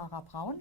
Tamara Braun.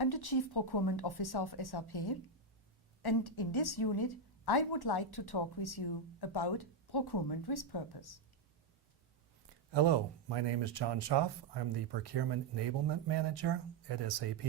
I'm the Chief Procurement Officer of SAP, and in this unit I would like to talk with you about procurement with purpose. Hello, my name is John Schaff. I'm the Procurement Enablement Manager at SAP,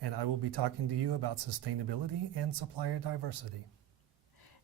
and I will be talking to you about sustainability and supplier diversity.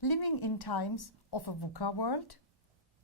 Living in times of a VUCA world,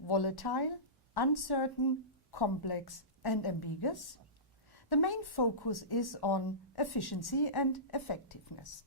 volatile, uncertain, complex and ambiguous, the main focus is on efficiency and effectiveness.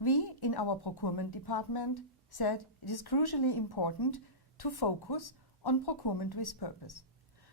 We in our procurement department said it is crucially important to focus on procurement with purpose.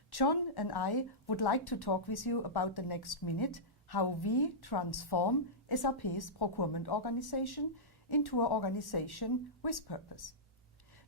John and I would like to talk with you about the next minute how we transform SAP's procurement organization into an organization with purpose.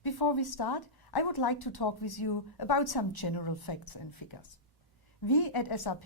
Before we start, I would like to talk with you about some general facts and figures. We at SAP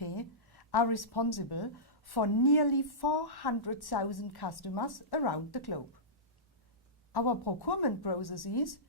are responsible for nearly 400,000 customers around the globe. Our procurement processes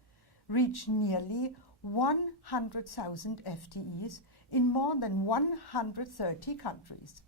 reach nearly 100,000 FTEs in more than 130 countries.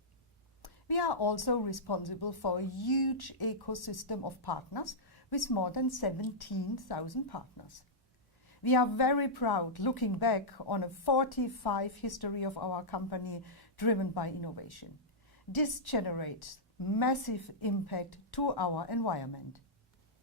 We are also responsible for a huge ecosystem of partners with more than 17,000 partners. We are very proud looking back on a 45 history of our company driven by innovation. This generates massive impact to our environment.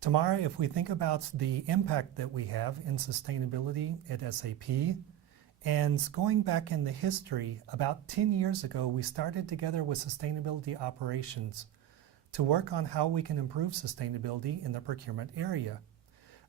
Tamara, if we think about the impact that we have in sustainability at SAP, and going back in the history, about 10 years ago, we started together with sustainability operations to work on how we can improve sustainability in the procurement area.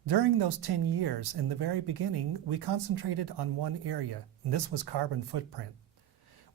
During those 10 years, in the very beginning, we concentrated on one area, and this was carbon footprint.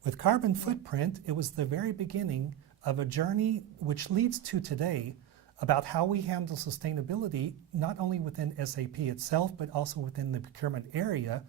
With carbon footprint, it was the very beginning of a journey which leads to today about how we handle sustainability, not only within SAP itself, but also within the procurement area,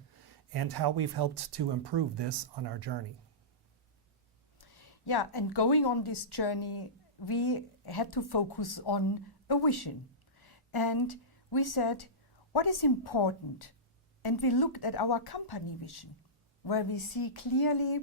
and how we've helped to improve this on our journey. Yeah, and going on this journey, we had to focus on a vision. And we said, what is important? And we looked at our company vision, where we see clearly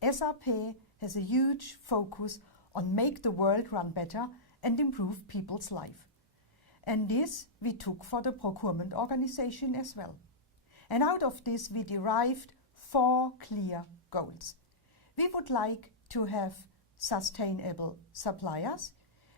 SAP has a huge focus on make the world run better and improve people's life. And this we took for the procurement organization as well. And out of this we derived 4 clear goals. We would like to have sustainable suppliers.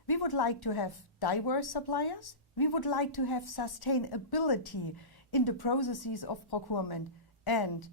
We would like to have diverse suppliers. We would like to have sustainability in the processes of procurement and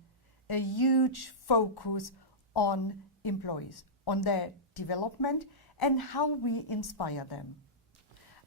a huge focus on employees, on their development and how we inspire them.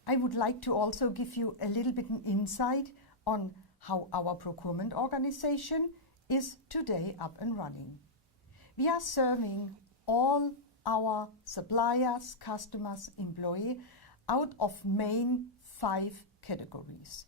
I would like to also give you a little bit an insight on how our procurement organization is today up and running. We are serving all our suppliers, customers, employees out of main 5 categories.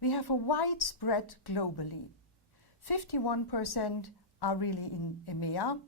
We have a wide spread globally. 51% are really in EMEA,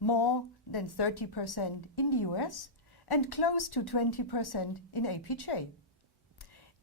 more than 30% in the US, and close to 20% in APJ.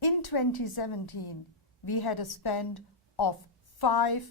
In 2017, we had a spend of 5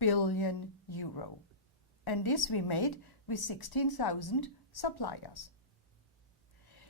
billion euro, and this we made with 16,000 suppliers.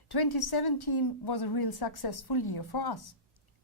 2017 was a real successful year for us.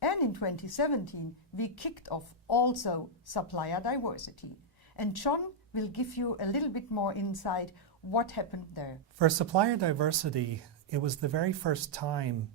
And in 2017, we kicked off also supplier diversity. And John will give you a little bit more insight what happened there. For supplier diversity, it was the very first time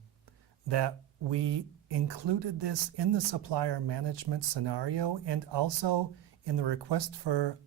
that we included this in the supplier management scenario and also in the request for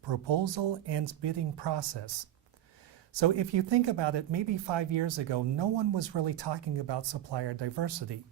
proposal and bidding process. So if you think about it, maybe 5 years ago, no one was really talking about supplier diversity.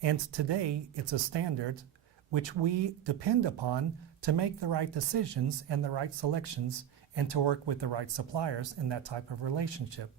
And today, it's a standard which we depend upon to make the right decisions and the right selections and to work with the right suppliers in that type of relationship.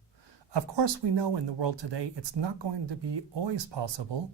Of course, we know in the world today, it's not going to be always possible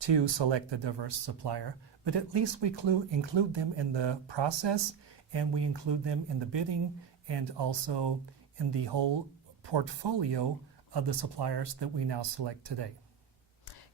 to select a diverse supplier, but at least we include them in the process and we include them in the bidding and also in the whole portfolio of the suppliers that we now select today.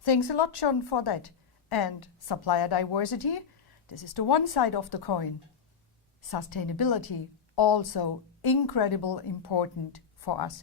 Thanks a lot, John, for that. And supplier diversity, this is the one side of the coin. Sustainability also incredibly important for us.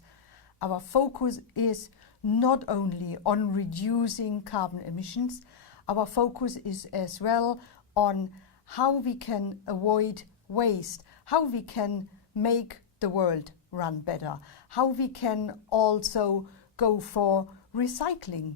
Our focus is not only on reducing carbon emissions, our focus is as well on how we can avoid waste, how we can make the world run better, how we can also go for recycling.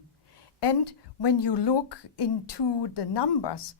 And when you look into the numbers,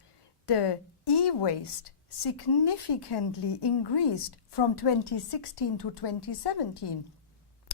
the e-waste significantly increased from 2016 to 2017.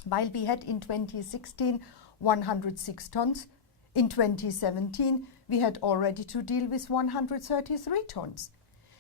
While we had in 2016 106 tons, in 2017 we had already to deal with 133 tons.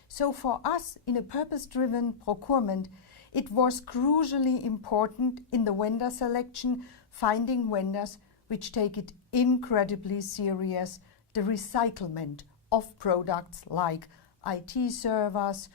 So for us in a purpose-driven procurement, it was crucially important in the vendor selection, finding vendors which take it incredibly serious, the recyclement of products like IT servers,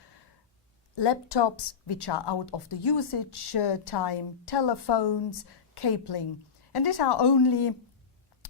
laptops which are out of the usage time, telephones, cabling. And these are only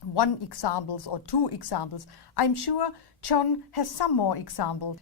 one examples or two examples. I'm sure John has some more examples.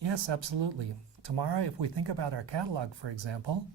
Yes, absolutely. Tamara, if we think about our catalog, for example,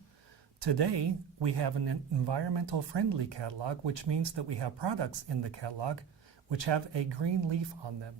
today we have an environmental friendly catalog, which means that we have products in the catalog which have a green leaf on them.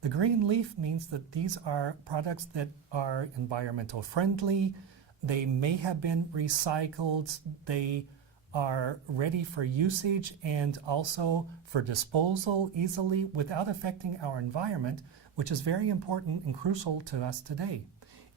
The green leaf means that these are products that are environmental friendly, they may have been recycled, they are ready for usage and also for disposal easily without affecting our environment, which is very important and crucial to us today.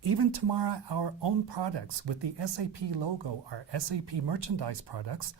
Even tomorrow, our own products with the SAP logo, our SAP merchandise products,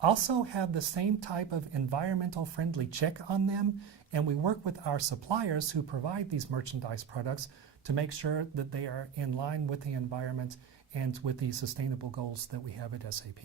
also have the same type of environmental friendly check on them, and we work with our suppliers who provide these merchandise products to make sure that they are in line with the environment and with the sustainable goals that we have at SAP.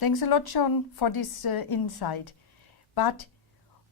Thanks a lot, John, for this insight. But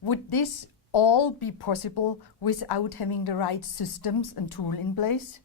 would this all be possible without having the right systems and tool in place?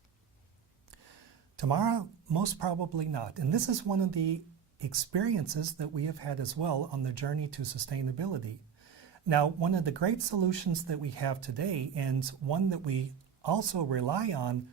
Tamara, most probably not. And this is one of the experiences that we have had as well on the journey to sustainability. Now, one of the great solutions that we have today, and one that we also rely on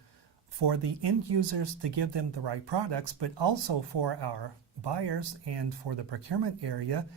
for the end users to give them the right products, but also for our buyers and for the procurement area,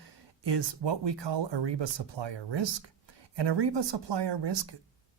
is what we call Ariba Supplier Risk. And Ariba Supplier Risk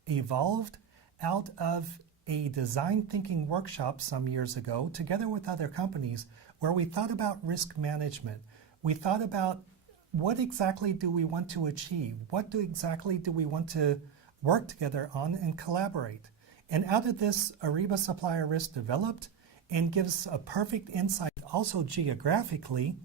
evolved out of a design thinking workshop some years ago together with other companies where we thought about risk management. We thought about what exactly do we want to achieve? What exactly do we want to work together on and collaborate? And out of this, Ariba Supplier Risk developed and gives a perfect insight also geographically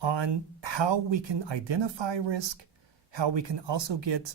on how we can identify risk, how we can also get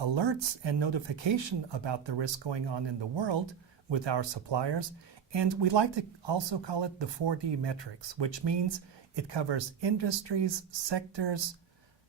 alerts and notification about the risk going on in the world with our suppliers. And we like to also call it the 4D metrics, which means it covers industries, sectors,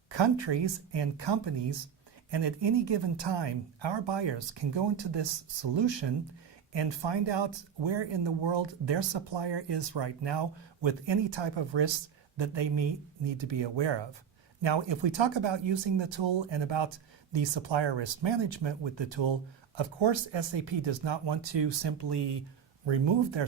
countries, and companies. And at any given time, our buyers can go into this solution and find out where in the world their supplier is right now with any type of risks that they may need to be aware of. Now, if we talk about using the tool and about the supplier risk management with the tool, of course, SAP does not want to simply remove their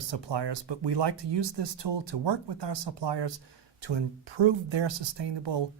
suppliers, but we like to use this tool to work with our suppliers to improve their sustainable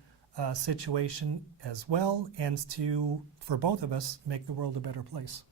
situation as well, and to, for both of us, make the world a better place.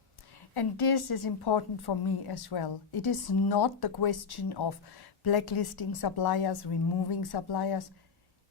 And this is important for me as well. It is not the question of blacklisting suppliers, removing suppliers.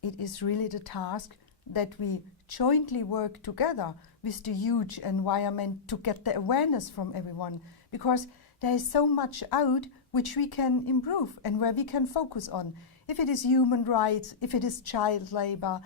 It is really the task that we jointly work together with the huge environment to get the awareness from everyone, because there is so much out which we can improve and where we can focus on. If it is human rights, if it is child labor,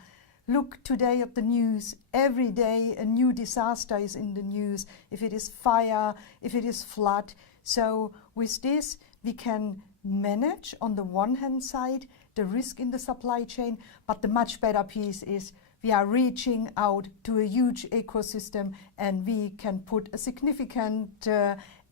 look today at the news, every day a new disaster is in the news, if it is fire, if it is flood. So with this we can manage on the one hand side the risk in the supply chain, but the much better piece is we are reaching out to a huge ecosystem and we can put a significant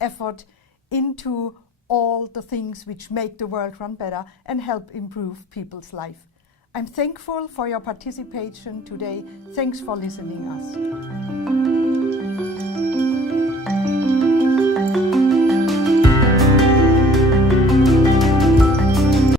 effort into all the things which make the world run better and help improve people's life. I'm thankful for your participation today. Thanks for listening us.